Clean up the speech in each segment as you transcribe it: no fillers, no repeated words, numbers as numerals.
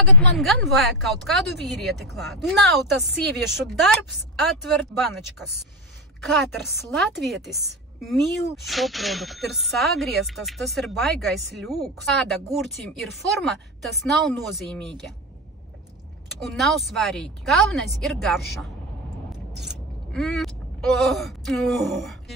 Tagad man gan vajag kaut kādu vīrieti klāt. Nav tas sieviešu darbs atvert banačkas. Katrs latvietis mīl šo produktu. Ir sāgrieztas, tas ir baigais ļūks. Kāda gurķim ir forma, tas nav nozīmīgi. Un nav svarīgi. Galvenais ir garša.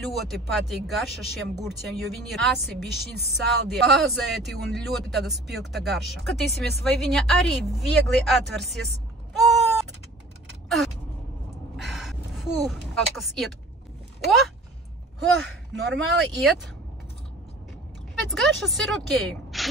Ļoti patīk garša šiem gurķiem, jo viņi ir asi, bišķiņ saldi, pāzēti un ļoti tāda spilgta garša. Skatīsimies, vai viņa arī viegli atversies. Kaut kas iet. Normāli iet. Pēc garšas ir ok.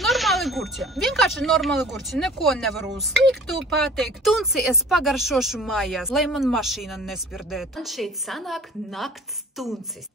Normāli gurķi. Vienkārši normāli gurķi. Neko nevaru sliktu pateikt. Tunci es pagaršošu mājās, lai man mašīna nespirdētu. Man šeit sanāk nakts tuncis.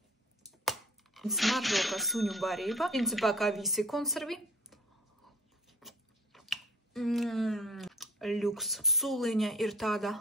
Smaržo kā suņu barība. Principā kā visi konservi. Ļuks. Suliņa ir tāda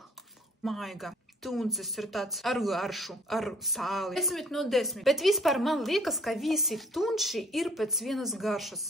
maiga. Tuncis ir tāds ar garšu, ar sāli. 10 no 10. Bet vispār man liekas, ka visi tunči ir pēc vienas garšas.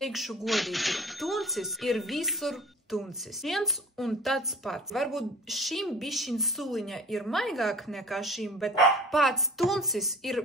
Teikšu godīgi, tuncis ir visur tuncis. Viens un tāds pats. Varbūt šim bišķiņ suliņa ir maigāk nekā šim, bet pats tuncis ir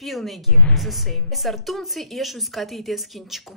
pilnīgi the same. Es ar tunci iešu skatīties kinčiku.